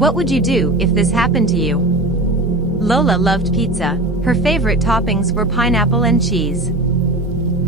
What would you do if this happened to you? Lola loved pizza. Her favorite toppings were pineapple and cheese.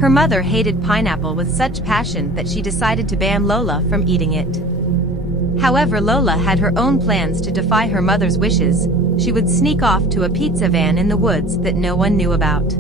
Her mother hated pineapple with such passion that she decided to ban Lola from eating it. However, Lola had her own plans to defy her mother's wishes. She would sneak off to a pizza van in the woods that no one knew about.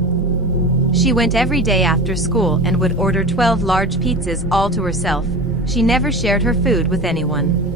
She went every day after school and would order 12 large pizzas all to herself. She never shared her food with anyone.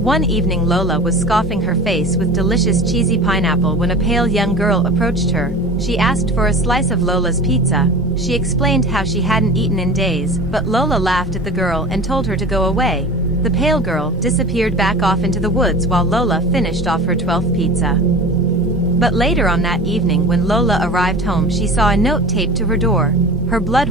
One evening Lola was scoffing her face with delicious cheesy pineapple when a pale young girl approached her. She asked for a slice of Lola's pizza. She explained how she hadn't eaten in days, but Lola laughed at the girl and told her to go away. The pale girl disappeared back off into the woods while Lola finished off her 12th pizza. But later on that evening when Lola arrived home, she saw a note taped to her door. Her blood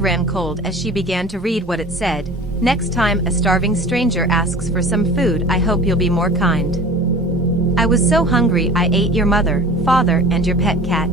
ran cold as she began to read what it said. Next time a starving stranger asks for some food, I hope you'll be more kind. I was so hungry I ate your mother, father, and your pet cat.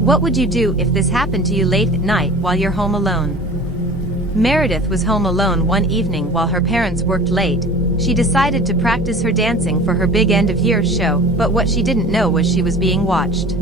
What would you do if this happened to you late at night while you're home alone? Meredith was home alone one evening while her parents worked late. She decided to practice her dancing for her big end-of-year show, but what she didn't know was she was being watched.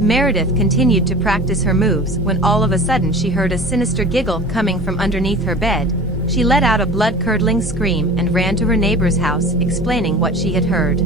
Meredith continued to practice her moves when all of a sudden she heard a sinister giggle coming from underneath her bed. She let out a blood-curdling scream and ran to her neighbor's house, explaining what she had heard.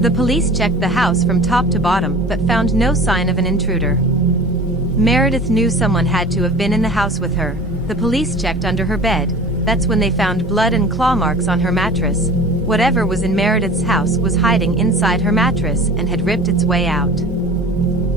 The police checked the house from top to bottom but found no sign of an intruder. Meredith knew someone had to have been in the house with her. The police checked under her bed. That's when they found blood and claw marks on her mattress. Whatever was in Meredith's house was hiding inside her mattress and had ripped its way out.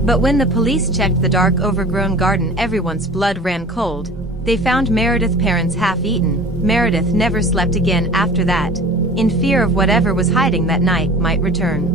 But when the police checked the dark overgrown garden, everyone's blood ran cold. They found Meredith's parents half-eaten. Meredith never slept again after that, in fear of whatever was hiding that night might return.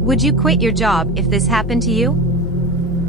Would you quit your job if this happened to you?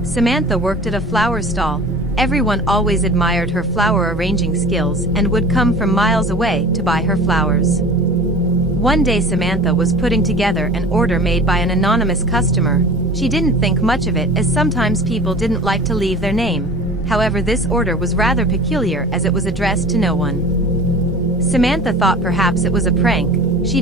Samantha worked at a flower stall. Everyone always admired her flower arranging skills and would come from miles away to buy her flowers. One day Samantha was putting together an order made by an anonymous customer. She didn't think much of it as sometimes people didn't like to leave their name. However, this order was rather peculiar as it was addressed to no one. Samantha thought perhaps it was a prank. She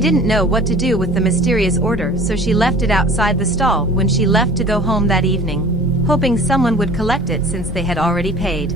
didn't know what to do with the mysterious order, so she left it outside the stall when she left to go home that evening, hoping someone would collect it since they had already paid.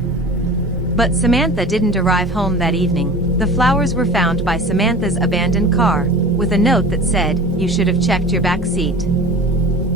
But Samantha didn't arrive home that evening. The flowers were found by Samantha's abandoned car, with a note that said, "You should have checked your back seat."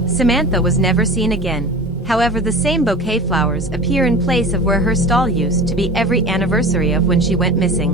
Samantha was never seen again. However, the same bouquet flowers appear in place of where her stall used to be every anniversary of when she went missing.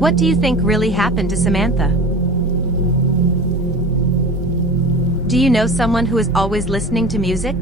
What do you think really happened to Samantha? Do you know someone who is always listening to music?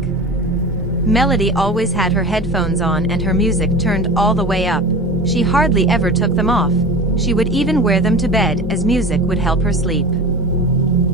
Melody always had her headphones on and her music turned all the way up. She hardly ever took them off. She would even wear them to bed as music would help her sleep.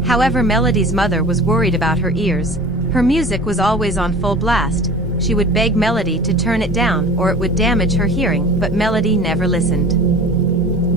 However, Melody's mother was worried about her ears. Her music was always on full blast. She would beg Melody to turn it down or it would damage her hearing, but Melody never listened.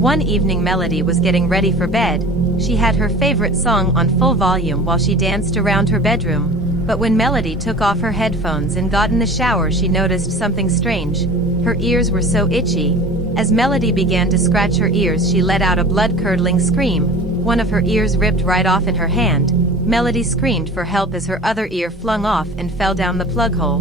One evening Melody was getting ready for bed. She had her favorite song on full volume while she danced around her bedroom. But when Melody took off her headphones and got in the shower, she noticed something strange. Her ears were so itchy. As Melody began to scratch her ears, she let out a blood-curdling scream. One of her ears ripped right off in her hand. Melody screamed for help as her other ear flung off and fell down the plug hole.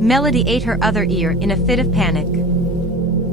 Melody ate her other ear in a fit of panic.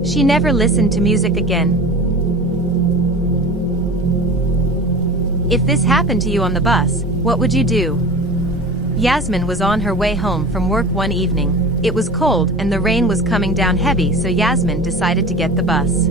She never listened to music again. If this happened to you on the bus, what would you do? Yasmin was on her way home from work one evening. It was cold and the rain was coming down heavy, so Yasmin decided to get the bus.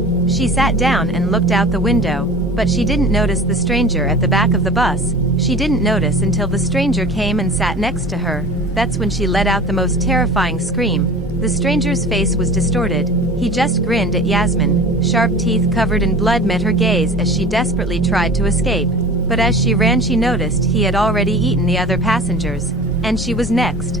She sat down and looked out the window, but she didn't notice the stranger at the back of the bus. She didn't notice until the stranger came and sat next to her. That's when she let out the most terrifying scream. The stranger's face was distorted. He just grinned at Yasmin. Sharp teeth covered in blood met her gaze as she desperately tried to escape. But as she ran, she noticed he had already eaten the other passengers, and she was next.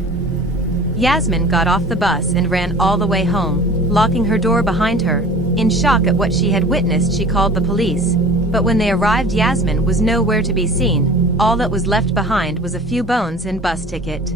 Yasmin got off the bus and ran all the way home, locking her door behind her. In shock at what she had witnessed, she called the police. But when they arrived, Yasmin was nowhere to be seen. All that was left behind was a few bones and bus ticket.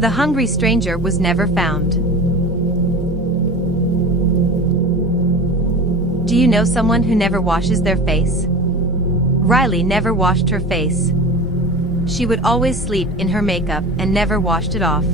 The hungry stranger was never found. Do you know someone who never washes their face? Riley never washed her face. She would always sleep in her makeup and never washed it off.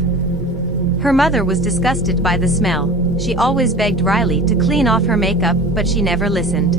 Her mother was disgusted by the smell. She always begged Riley to clean off her makeup, but she never listened.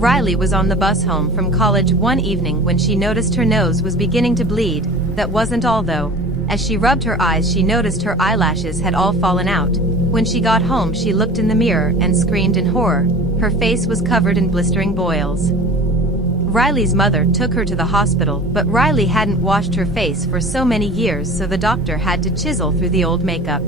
Riley was on the bus home from college one evening when she noticed her nose was beginning to bleed. That wasn't all though. As she rubbed her eyes, she noticed her eyelashes had all fallen out. When she got home, she looked in the mirror and screamed in horror. Her face was covered in blistering boils. Riley's mother took her to the hospital, but Riley hadn't washed her face for so many years, so the doctor had to chisel through the old makeup.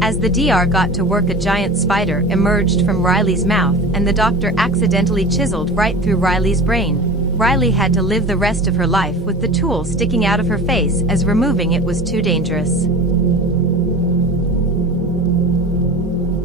As the DR got to work, a giant spider emerged from Riley's mouth, and the doctor accidentally chiseled right through Riley's brain. Riley had to live the rest of her life with the tool sticking out of her face, as removing it was too dangerous.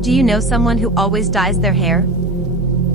Do you know someone who always dyes their hair?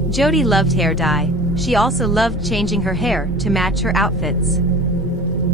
Jody loved hair dye. She also loved changing her hair to match her outfits.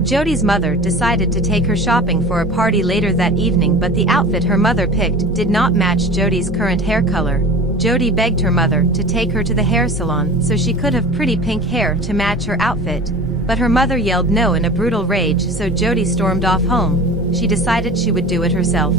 Jody's mother decided to take her shopping for a party later that evening, but the outfit her mother picked did not match Jody's current hair color. Jody begged her mother to take her to the hair salon so she could have pretty pink hair to match her outfit, but her mother yelled no in a brutal rage, so Jody stormed off home. She decided she would do it herself.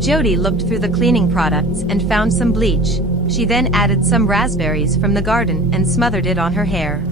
Jody looked through the cleaning products and found some bleach. She then added some raspberries from the garden and smothered it on her hair.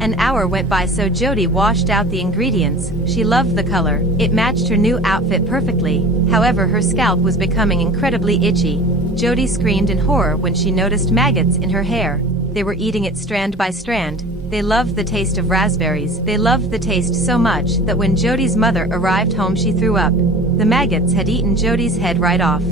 An hour went by, so Jody washed out the ingredients. She loved the color. It matched her new outfit perfectly. However, her scalp was becoming incredibly itchy. Jody screamed in horror when she noticed maggots in her hair. They were eating it strand by strand. They loved the taste of raspberries. They loved the taste so much that when Jody's mother arrived home, she threw up. The maggots had eaten Jody's head right off.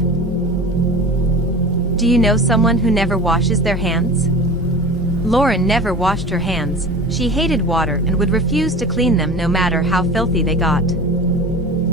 Do you know someone who never washes their hands? Lauren never washed her hands. She hated water and would refuse to clean them no matter how filthy they got.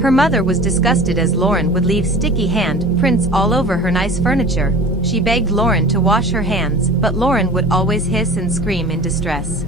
Her mother was disgusted as Lauren would leave sticky hand prints all over her nice furniture. She begged Lauren to wash her hands, but Lauren would always hiss and scream in distress.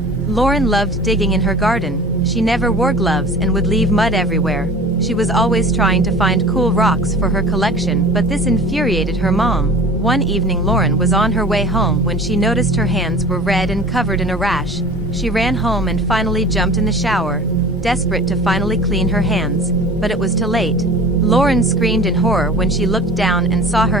Lauren loved digging in her garden. She never wore gloves and would leave mud everywhere. She was always trying to find cool rocks for her collection, but this infuriated her mom. One evening, Lauren was on her way home when she noticed her hands were red and covered in a rash. She ran home and finally jumped in the shower, desperate to finally clean her hands, but it was too late. Lauren screamed in horror when she looked down and saw her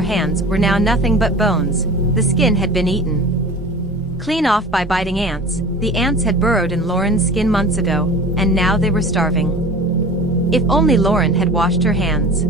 hands were now nothing but bones. The skin had been eaten clean off by biting ants. The ants had burrowed in Lauren's skin months ago, and now they were starving. If only Lauren had washed her hands.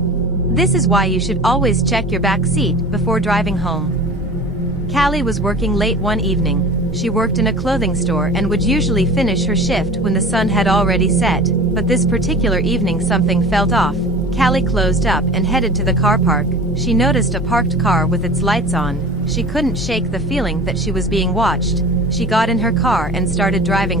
This is why you should always check your back seat before driving home. Callie was working late one evening. She worked in a clothing store and would usually finish her shift when the sun had already set, but this particular evening something felt off. Callie closed up and headed to the car park. She noticed a parked car with its lights on. She couldn't shake the feeling that she was being watched. She got in her car and started driving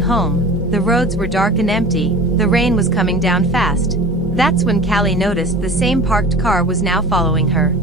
home. The roads were dark and empty. The rain was coming down fast. That's when Callie noticed the same parked car was now following her,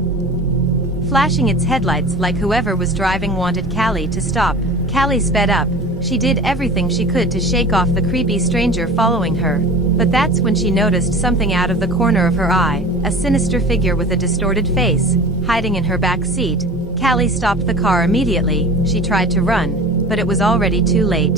flashing its headlights like whoever was driving wanted Callie to stop. Callie sped up. She did everything she could to shake off the creepy stranger following her. But that's when she noticed something out of the corner of her eye, a sinister figure with a distorted face, hiding in her back seat. Callie stopped the car immediately. She tried to run, but it was already too late.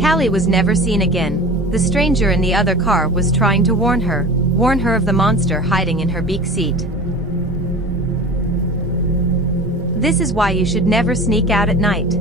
Callie was never seen again. The stranger in the other car was trying to warn her of the monster hiding in her back seat. This is why you should never sneak out at night.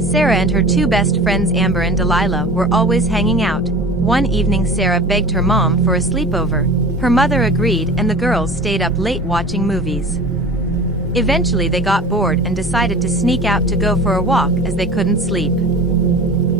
Sarah and her two best friends Amber and Delilah were always hanging out. One evening Sarah begged her mom for a sleepover. Her mother agreed and the girls stayed up late watching movies. Eventually they got bored and decided to sneak out to go for a walk as they couldn't sleep.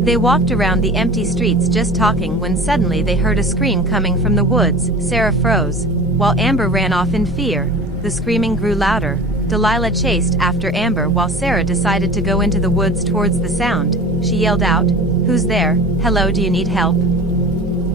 They walked around the empty streets just talking when suddenly they heard a scream coming from the woods. Sarah froze, while Amber ran off in fear. The screaming grew louder. Delilah chased after Amber while Sarah decided to go into the woods towards the sound. She yelled out, "Who's there? Hello, do you need help?"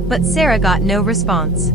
But Sarah got no response.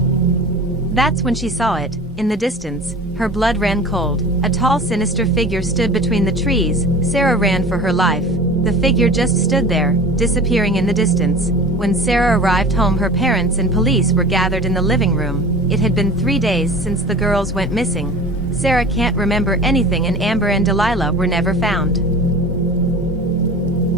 That's when she saw it. In the distance, her blood ran cold. A tall, sinister figure stood between the trees. Sarah ran for her life. The figure just stood there, disappearing in the distance. When Sarah arrived home, her parents and police were gathered in the living room. It had been 3 days since the girls went missing. Sarah can't remember anything, and Amber and Delilah were never found.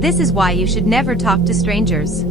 This is why you should never talk to strangers.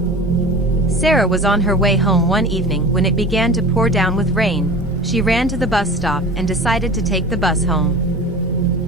Sarah was on her way home one evening when it began to pour down with rain. She ran to the bus stop and decided to take the bus home.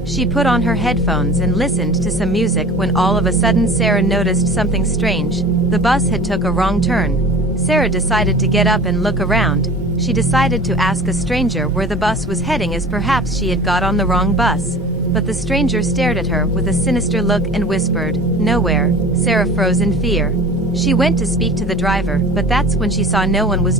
She put on her headphones and listened to some music when all of a sudden Sarah noticed something strange. The bus had took a wrong turn. Sarah decided to get up and look around. She decided to ask a stranger where the bus was heading, as perhaps she had got on the wrong bus. But the stranger stared at her with a sinister look and whispered, "Nowhere." Sarah froze in fear. She went to speak to the driver, but that's when she saw no one was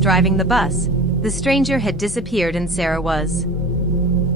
driving the bus. The stranger had disappeared and Sarah was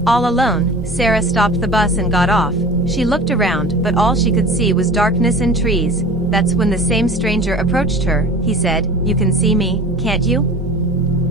all alone. Sarah stopped the bus and got off. She looked around, but all she could see was darkness and trees. That's when the same stranger approached her. He said, "You can see me, can't you?"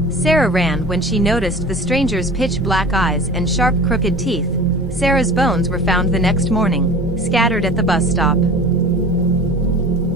Sarah ran when she noticed the stranger's pitch black eyes and sharp crooked teeth. Sarah's bones were found the next morning, scattered at the bus stop.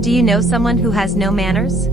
Do you know someone who has no manners?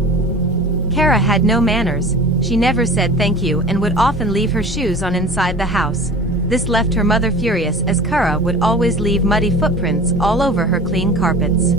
Cara had no manners. She never said thank you and would often leave her shoes on inside the house. This left her mother furious, as Cara would always leave muddy footprints all over her clean carpets.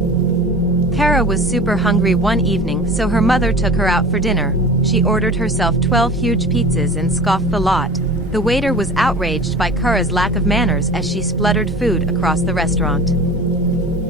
Cara was super hungry one evening, so her mother took her out for dinner. She ordered herself 12 huge pizzas and scoffed the lot. The waiter was outraged by Cara's lack of manners as she spluttered food across the restaurant.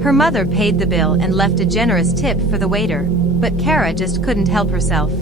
Her mother paid the bill and left a generous tip for the waiter, but Cara just couldn't help herself.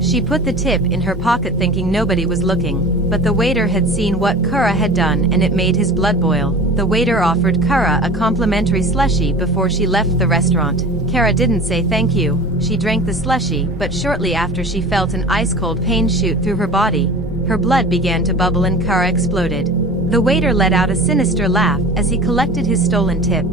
She put the tip in her pocket thinking nobody was looking, but the waiter had seen what Cara had done and it made his blood boil. The waiter offered Cara a complimentary slushie before she left the restaurant. Cara didn't say thank you. She drank the slushie, but shortly after she felt an ice-cold pain shoot through her body. Her blood began to bubble and Cara exploded. The waiter let out a sinister laugh as he collected his stolen tip.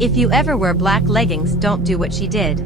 If you ever wear black leggings, don't do what she did.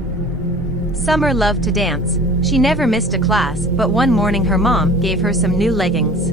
Summer loved to dance. She never missed a class, but one morning her mom gave her some new leggings.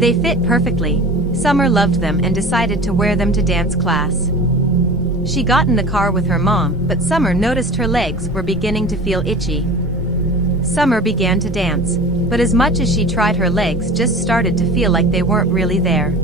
They fit perfectly. Summer loved them and decided to wear them to dance class. She got in the car with her mom, but Summer noticed her legs were beginning to feel itchy. Summer began to dance, but as much as she tried, her legs just started to feel like they weren't really there.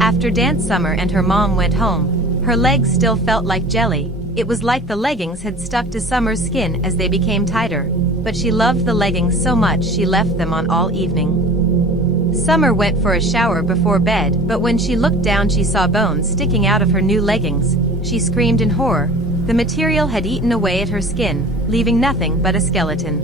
After dance, Summer and her mom went home. Her legs still felt like jelly. It was like the leggings had stuck to Summer's skin as they became tighter, but she loved the leggings so much she left them on all evening. Summer went for a shower before bed, but when she looked down she saw bones sticking out of her new leggings. She screamed in horror. The material had eaten away at her skin, leaving nothing but a skeleton.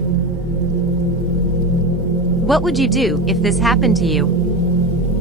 What would you do if this happened to you?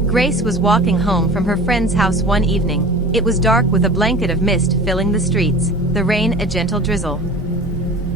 Grace was walking home from her friend's house one evening. It was dark with a blanket of mist filling the streets, the rain a gentle drizzle.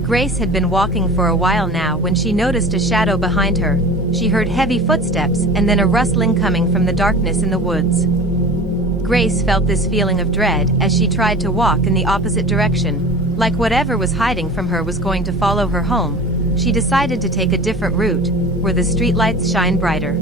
Grace had been walking for a while now when she noticed a shadow behind her. She heard heavy footsteps and then a rustling coming from the darkness in the woods. Grace felt this feeling of dread as she tried to walk in the opposite direction. Like whatever was hiding from her was going to follow her home, she decided to take a different route, where the streetlights shine brighter.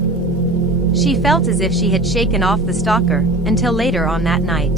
She felt as if she had shaken off the stalker, until later on that night.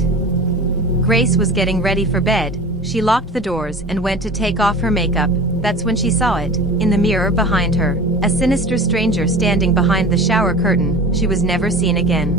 Grace was getting ready for bed. She locked the doors and went to take off her makeup. That's when she saw it, in the mirror behind her, a sinister stranger standing behind the shower curtain. She was never seen again.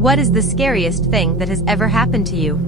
What is the scariest thing that has ever happened to you?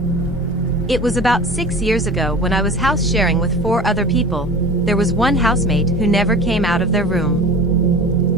It was about 6 years ago when I was house sharing with 4 other people. There was one housemate who never came out of their room.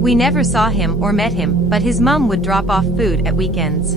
We never saw him or met him, but his mom would drop off food at weekends.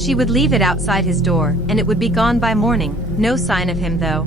She would leave it outside his door, and it would be gone by morning. No sign of him though.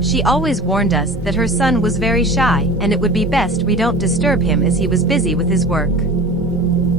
She always warned us that her son was very shy, and it would be best we don't disturb him as he was busy with his work.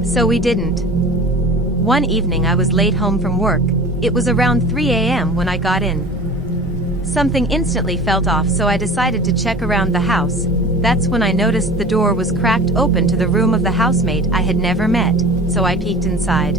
So we didn't. One evening I was late home from work. It was around 3 a.m. when I got in. Something instantly felt off, so I decided to check around the house. That's when I noticed the door was cracked open to the room of the housemate I had never met, so I peeked inside.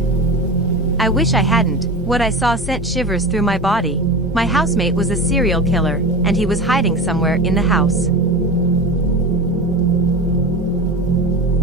I wish I hadn't. What I saw sent shivers through my body. My housemate was a serial killer, and he was hiding somewhere in the house.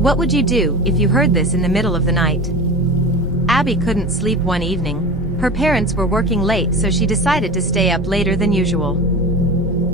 What would you do if you heard this in the middle of the night? Abby couldn't sleep one evening. Her parents were working late, so she decided to stay up later than usual.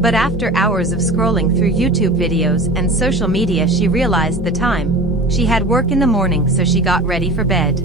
But after hours of scrolling through YouTube videos and social media, she realized the time. She had work in the morning, so she got ready for bed.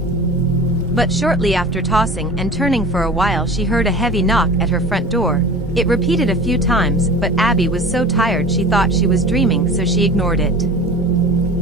But shortly after tossing and turning for a while, she heard a heavy knock at her front door. It repeated a few times, but Abby was so tired she thought she was dreaming, so she ignored it.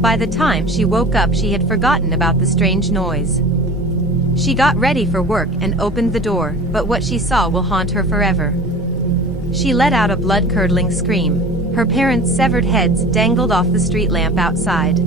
By the time she woke up, she had forgotten about the strange noise. She got ready for work and opened the door, but what she saw will haunt her forever. She let out a blood-curdling scream. Her parents' severed heads dangled off the street lamp outside.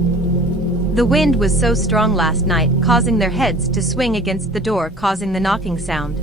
The wind was so strong last night, causing their heads to swing against the door, causing the knocking sound.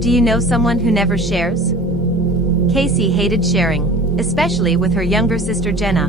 Do you know someone who never shares? Casey hated sharing, especially with her younger sister Jenna.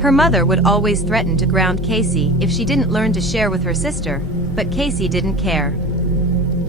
Her mother would always threaten to ground Casey if she didn't learn to share with her sister, but Casey didn't care.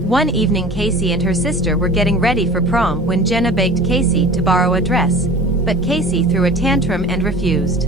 One evening, Casey and her sister were getting ready for prom when Jenna begged Casey to borrow a dress, but Casey threw a tantrum and refused.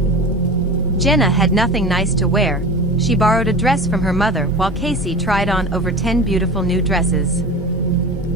Jenna had nothing nice to wear. She borrowed a dress from her mother while Casey tried on over 10 beautiful new dresses.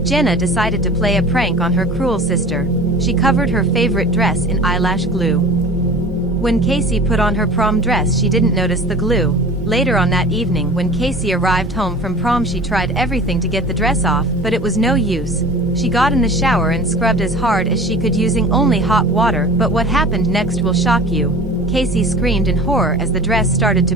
Jenna decided to play a prank on her cruel sister. She covered her favorite dress in eyelash glue. When Casey put on her prom dress, she didn't notice the glue. Later on that evening, when Casey arrived home from prom, she tried everything to get the dress off, but it was no use. She got in the shower and scrubbed as hard as she could using only hot water, but what happened next will shock you. Casey screamed in horror as the dress started to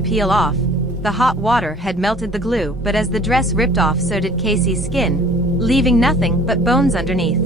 peel off. The hot water had melted the glue, but as the dress ripped off, so did Casey's skin, leaving nothing but bones underneath.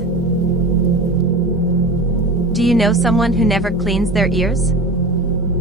Do you know someone who never cleans their ears?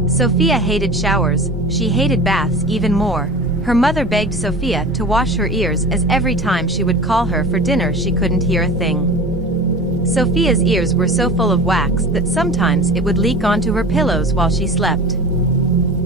Sophia hated showers. She hated baths even more. Her mother begged Sophia to wash her ears, as every time she would call her for dinner she couldn't hear a thing. Sophia's ears were so full of wax that sometimes it would leak onto her pillows while she slept.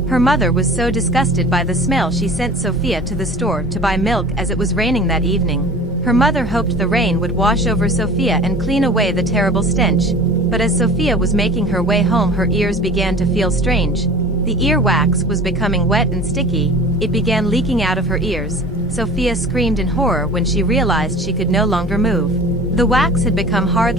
Her mother was so disgusted by the smell she sent Sophia to the store to buy milk, as it was raining that evening. Her mother hoped the rain would wash over Sophia and clean away the terrible stench. But as Sophia was making her way home, her ears began to feel strange. The earwax was becoming wet and sticky. It began leaking out of her ears. Sophia screamed in horror when she realized she could no longer move. The wax had become hard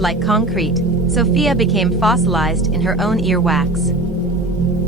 like concrete. Sophia became fossilized in her own earwax.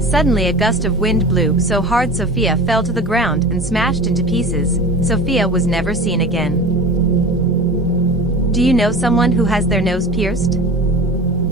Suddenly a gust of wind blew so hard Sophia fell to the ground and smashed into pieces. Sophia was never seen again. Do you know someone who has their nose pierced?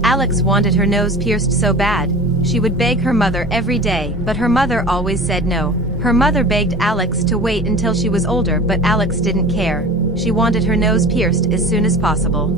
Alex wanted her nose pierced so bad. She would beg her mother every day, but her mother always said no. Her mother begged Alex to wait until she was older, but Alex didn't care. She wanted her nose pierced as soon as possible.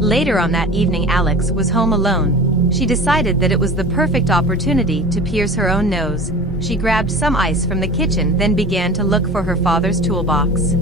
Later on that evening, Alex was home alone. She decided that it was the perfect opportunity to pierce her own nose. She grabbed some ice from the kitchen, then began to look for her father's toolbox.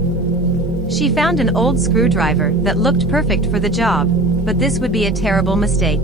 She found an old screwdriver that looked perfect for the job, but this would be a terrible mistake.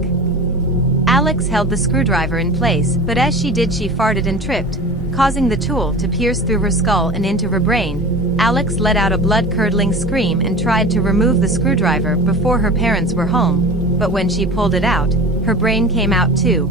Alex held the screwdriver in place, but as she did, she farted and tripped, causing the tool to pierce through her skull and into her brain. Alex let out a blood-curdling scream and tried to remove the screwdriver before her parents were home, but when she pulled it out, her brain came out too.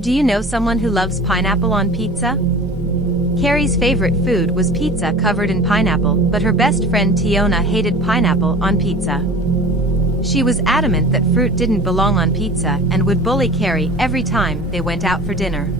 Do you know someone who loves pineapple on pizza? Carrie's favorite food was pizza covered in pineapple, but her best friend Tiona hated pineapple on pizza. She was adamant that fruit didn't belong on pizza and would bully Carrie every time they went out for dinner.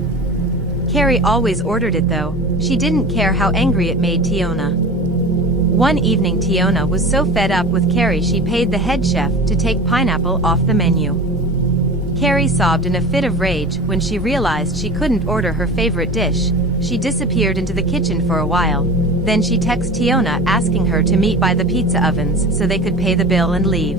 Carrie always ordered it though. She didn't care how angry it made Tiona. One evening, Tiona was so fed up with Carrie she paid the head chef to take pineapple off the menu. Carrie sobbed in a fit of rage when she realized she couldn't order her favorite dish. She disappeared into the kitchen for a while. Then she texted Tiona asking her to meet by the pizza ovens so they could pay the bill and leave.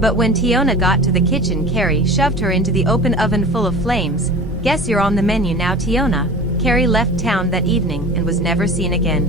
But when Tiona got to the kitchen, Carrie shoved her into the open oven full of flames. Guess you're on the menu now, Tiona. Carrie left town that evening and was never seen again.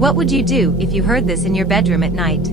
What would you do if you heard this in your bedroom at night?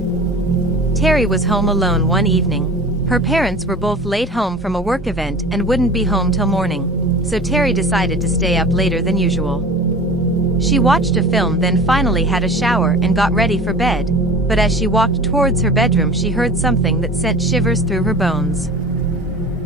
Terry was home alone one evening. Her parents were both late home from a work event and wouldn't be home till morning. So Terry decided to stay up later than usual. She watched a film, then finally had a shower and got ready for bed, but as she walked towards her bedroom she heard something that sent shivers through her bones.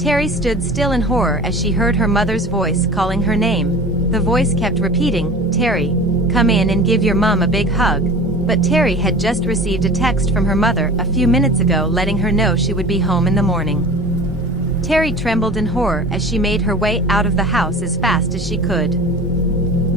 Terry stood still in horror as she heard her mother's voice calling her name. The voice kept repeating, "Terry, come in and give your mom a big hug." but Terry had just received a text from her mother a few minutes ago letting her know she would be home in the morning. Terry trembled in horror as she made her way out of the house as fast as she could.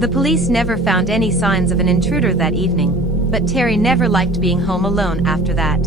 The police never found any signs of an intruder that evening, but Terry never liked being home alone after that.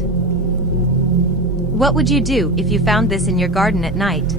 What would you do if you found this in your garden at night?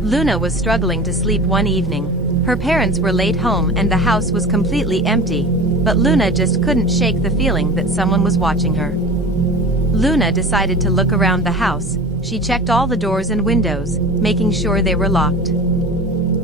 Luna was struggling to sleep one evening. Her parents were late home and the house was completely empty, but Luna just couldn't shake the feeling that someone was watching her. Luna decided to look around the house. She checked all the doors and windows, making sure they were locked.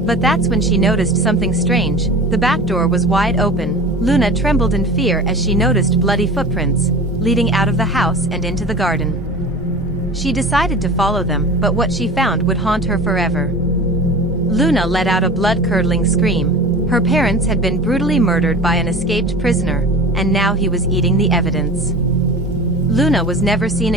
But that's when she noticed something strange. The back door was wide open. Luna trembled in fear as she noticed bloody footprints, leading out of the house and into the garden. She decided to follow them, but what she found would haunt her forever. Luna let out a blood-curdling scream. Her parents had been brutally murdered by an escaped prisoner, and now he was eating the evidence. Luna was never seen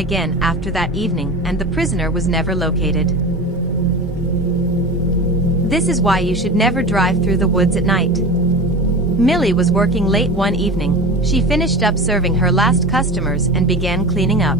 again after that evening, and the prisoner was never located. This is why you should never drive through the woods at night. Millie was working late one evening. She finished up serving her last customers and began cleaning up.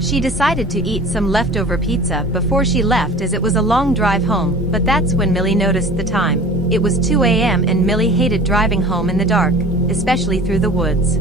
She decided to eat some leftover pizza before she left as it was a long drive home, but that's when Millie noticed the time. It was 2 a.m. and Millie hated driving home in the dark, especially through the woods.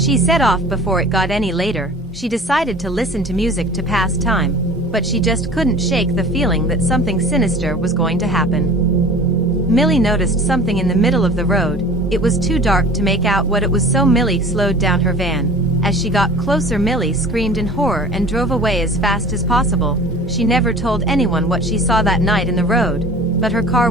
She set off before it got any later. She decided to listen to music to pass time, but she just couldn't shake the feeling that something sinister was going to happen. Millie noticed something in the middle of the road. It was too dark to make out what it was, so Millie slowed down her van. As she got closer, Millie screamed in horror and drove away as fast as possible. She never told anyone what she saw that night in the road, but her car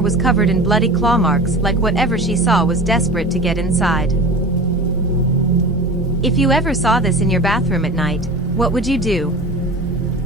was covered in bloody claw marks, like whatever she saw was desperate to get inside. If you ever saw this in your bathroom at night, what would you do?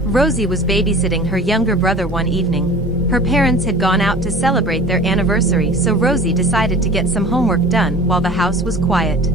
Rosie was babysitting her younger brother one evening. Her parents had gone out to celebrate their anniversary, so Rosie decided to get some homework done while the house was quiet.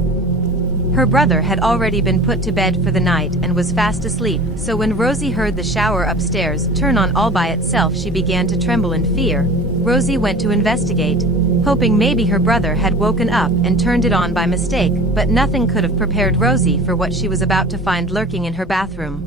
Her brother had already been put to bed for the night and was fast asleep, so when Rosie heard the shower upstairs turn on all by itself, she began to tremble in fear. Rosie went to investigate, hoping maybe her brother had woken up and turned it on by mistake, but nothing could have prepared Rosie for what she was about to find lurking in her bathroom.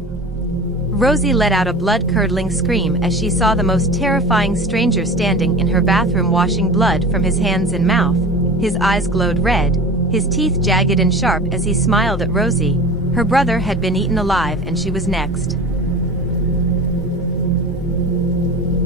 Rosie let out a blood-curdling scream as she saw the most terrifying stranger standing in her bathroom, washing blood from his hands and mouth. His eyes glowed red, his teeth jagged and sharp as he smiled at Rosie. Her brother had been eaten alive and she was next.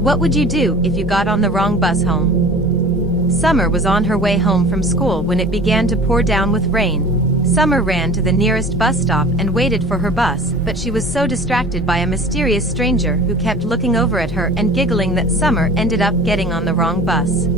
What would you do if you got on the wrong bus home? Summer was on her way home from school when it began to pour down with rain. Summer ran to the nearest bus stop and waited for her bus, but she was so distracted by a mysterious stranger who kept looking over at her and giggling that Summer ended up getting on the wrong bus.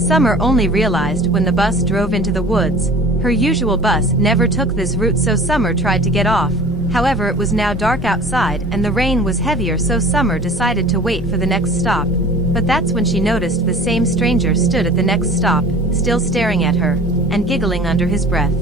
Summer only realized when the bus drove into the woods. Her usual bus never took this route, so Summer tried to get off. However, it was now dark outside and the rain was heavier, so Summer decided to wait for the next stop. But that's when she noticed the same stranger stood at the next stop, still staring at her, and giggling under his breath.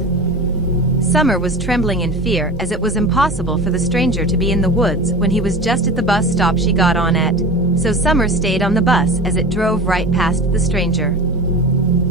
Summer was trembling in fear as it was impossible for the stranger to be in the woods when he was just at the bus stop she got on at. So Summer stayed on the bus as it drove right past the stranger.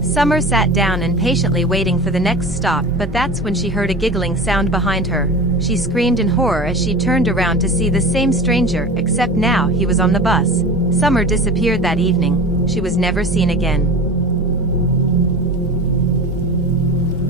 Summer sat down and patiently waiting for the next stop, but that's when she heard a giggling sound behind her. She screamed in horror as she turned around to see the same stranger, except now he was on the bus. Summer disappeared that evening. She was never seen again.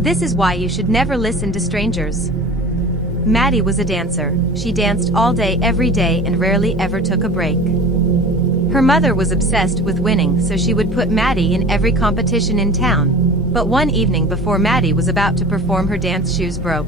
This is why you should never listen to strangers. Maddie was a dancer. She danced all day every day and rarely ever took a break. Her mother was obsessed with winning, so she would put Maddie in every competition in town. But one evening before Maddie was about to perform, her dance shoes broke.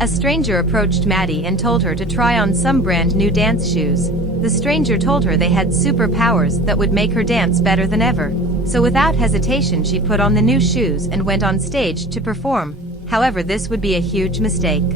A stranger approached Maddie and told her to try on some brand new dance shoes. The stranger told her they had superpowers that would make her dance better than ever. So without hesitation she put on the new shoes and went on stage to perform. However, this would be a huge mistake.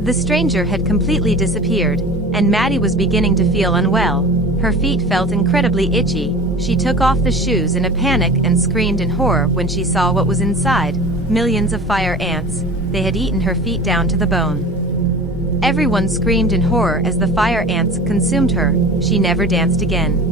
The stranger had completely disappeared, and Maddie was beginning to feel unwell. Her feet felt incredibly itchy. She took off the shoes in a panic and screamed in horror when she saw what was inside. Millions of fire ants. They had eaten her feet down to the bone. Everyone screamed in horror as the fire ants consumed her. She never danced again.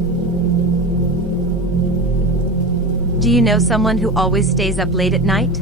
Do you know someone who always stays up late at night?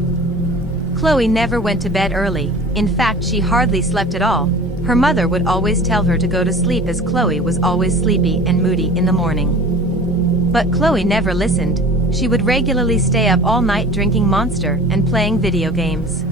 Chloe never went to bed early, in fact she hardly slept at all. Her mother would always tell her to go to sleep as Chloe was always sleepy and moody in the morning. But Chloe never listened. She would regularly stay up all night drinking Monster and playing video games.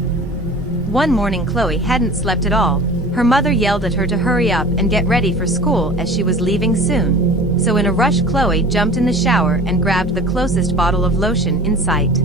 One morning Chloe hadn't slept at all. Her mother yelled at her to hurry up and get ready for school as she was leaving soon. So in a rush Chloe jumped in the shower and grabbed the closest bottle of lotion in sight.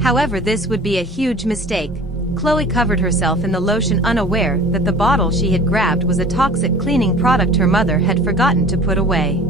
However, this would be a huge mistake. Chloe covered herself in the lotion unaware that the bottle she had grabbed was a toxic cleaning product her mother had forgotten to put away.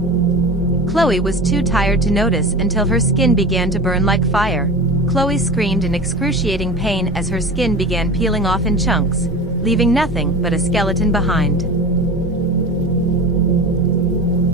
Chloe was too tired to notice until her skin began to burn like fire. Chloe screamed in excruciating pain as her skin began peeling off in chunks, leaving nothing but a skeleton behind.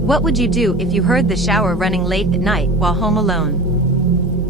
What would you do if you heard the shower running late at night while home alone?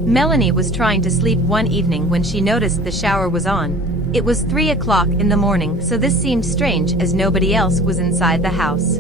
Melanie was trying to sleep one evening when she noticed the shower was on. It was 3 o'clock in the morning, so this seemed strange as nobody else was inside the house.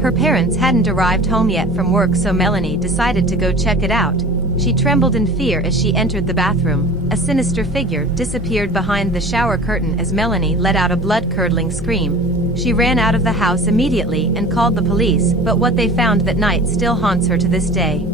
Her parents hadn't arrived home yet from work, so Melanie decided to go check it out. She trembled in fear as she entered the bathroom. A sinister figure disappeared behind the shower curtain as Melanie let out a blood-curdling scream. She ran out of the house immediately and called the police, but what they found that night still haunts her to this day.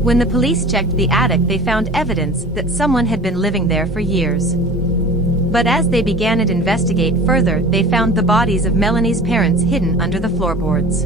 When the police checked the attic, they found evidence that someone had been living there for years. But as they began to investigate further, they found the bodies of Melanie's parents hidden under the floorboards.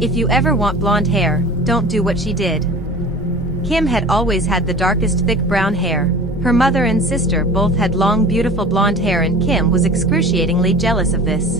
If you ever want blonde hair, don't do what she did. Kim had always had the darkest thick brown hair. Her mother and sister both had long beautiful blonde hair, and Kim was excruciatingly jealous of this.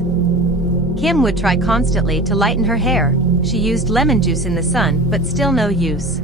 Kim would try constantly to lighten her hair. She used lemon juice in the sun, but still no use.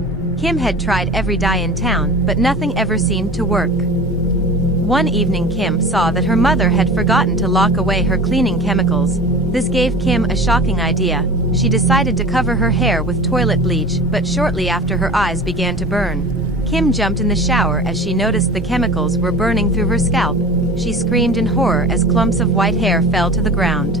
Kim had tried every dye in town, but nothing ever seemed to work. One evening Kim saw that her mother had forgotten to lock away her cleaning chemicals. This gave Kim a shocking idea. She decided to cover her hair with toilet bleach, but shortly after her eyes began to burn. Kim jumped in the shower as she noticed the chemicals were burning through her scalp. She screamed in horror as clumps of white hair fell to the ground.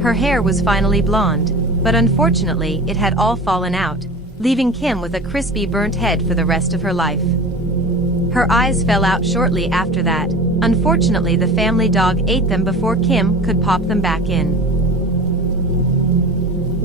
Her hair was finally blonde, but unfortunately it had all fallen out, leaving Kim with a crispy burnt head for the rest of her life. Her eyes fell out shortly after that. Unfortunately, the family dog ate them before Kim could pop them back in.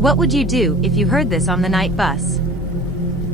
What would you do if you heard this on the night bus?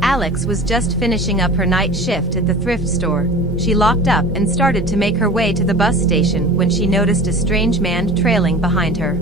Alex was just finishing up her night shift at the thrift store. She locked up and started to make her way to the bus station when she noticed a strange man trailing behind her.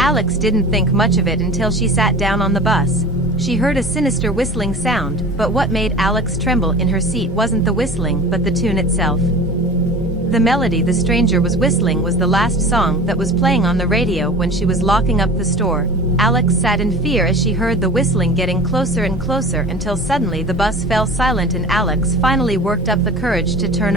Alex didn't think much of it until she sat down on the bus. She heard a sinister whistling sound, but what made Alex tremble in her seat wasn't the whistling but the tune itself. The melody the stranger was whistling was the last song that was playing on the radio when she was locking up the store. Alex sat in fear as she heard the whistling getting closer and closer until suddenly the bus fell silent and Alex finally worked up the courage to turn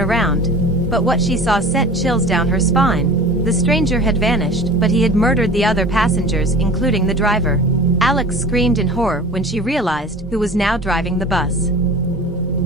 around. But what she saw sent chills down her spine. The stranger had vanished, but he had murdered the other passengers, including the driver. Alex screamed in horror when she realized who was now driving the bus.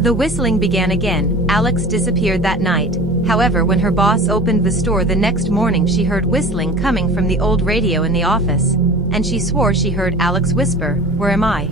The whistling began again. Alex disappeared that night. However, when her boss opened the store the next morning, she heard whistling coming from the old radio in the office, and she swore she heard Alex whisper, "Where am I?"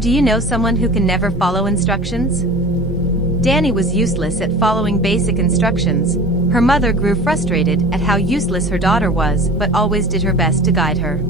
Do you know someone who can never follow instructions? Dany was useless at following basic instructions. Her mother grew frustrated at how useless her daughter was, but always did her best to guide her.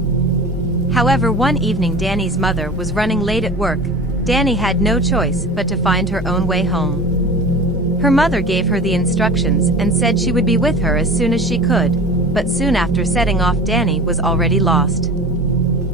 However, one evening Dany's mother was running late at work. Dany had no choice but to find her own way home. Her mother gave her the instructions and said she would be with her as soon as she could, but soon after setting off Dany was already lost.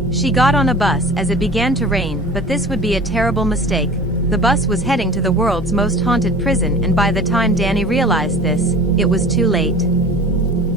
She got on a bus as it began to rain, but this would be a terrible mistake. The bus was heading to the world's most haunted prison, and by the time Dany realized this, it was too late.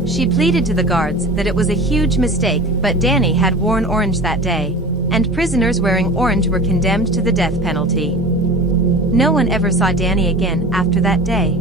She pleaded to the guards that it was a huge mistake, but Dany had worn orange that day, and prisoners wearing orange were condemned to the death penalty. No one ever saw Dany again after that day.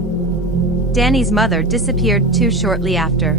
Dany's mother disappeared too shortly after.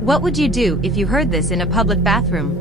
What would you do if you heard this in a public bathroom?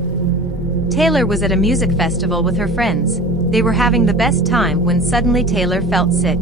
Taylor was at a music festival with her friends. They were having the best time when suddenly Taylor felt sick.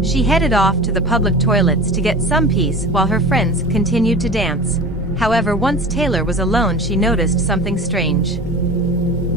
She headed off to the public toilets to get some peace while her friends continued to dance. However, once Taylor was alone, she noticed something strange.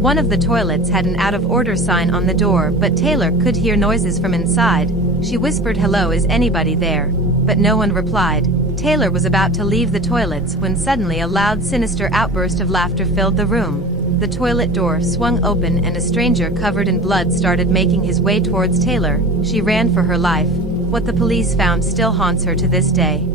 One of the toilets had an out-of-order sign on the door, but Taylor could hear noises from inside. She whispered, "Hello, is anybody there?" But no one replied. Taylor was about to leave the toilets when suddenly a loud, sinister outburst of laughter filled the room. The toilet door swung open and a stranger covered in blood started making his way towards Taylor. She ran for her life. What the police found still haunts her to this day.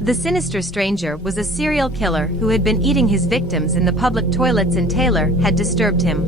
The sinister stranger was a serial killer who had been eating his victims in the public toilets, and Taylor had disturbed him.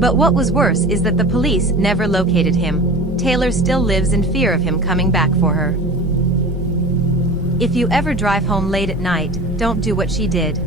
But what was worse is that the police never located him. Taylor still lives in fear of him coming back for her. If you ever drive home late at night, don't do what she did.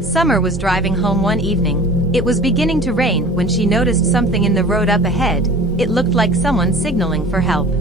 Summer was driving home one evening. It was beginning to rain when she noticed something in the road up ahead. It looked like someone signaling for help.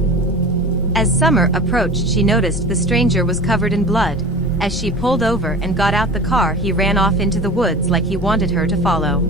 As Summer approached, she noticed the stranger was covered in blood. As she pulled over and got out the car, he ran off into the woods like he wanted her to follow.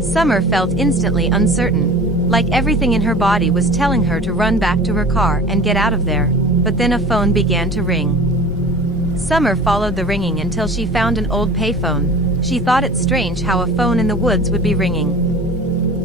Summer felt instantly uncertain, like everything in her body was telling her to run back to her car and get out of there. But then a phone began to ring. Summer followed the ringing until she found an old payphone. She thought it strange how a phone in the woods would be ringing.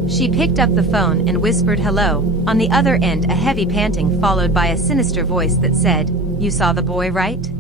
She picked up the phone and whispered hello. On the other end, a heavy panting followed by a sinister voice that said, "You saw the boy, right?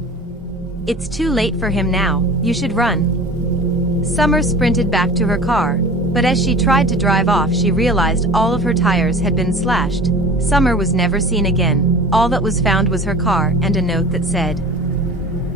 It's too late for him now, you should run." Summer sprinted back to her car, but as she tried to drive off, she realized all of her tires had been slashed. Summer was never seen again. All that was found was her car and a note that said,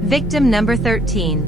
"Victim number 13.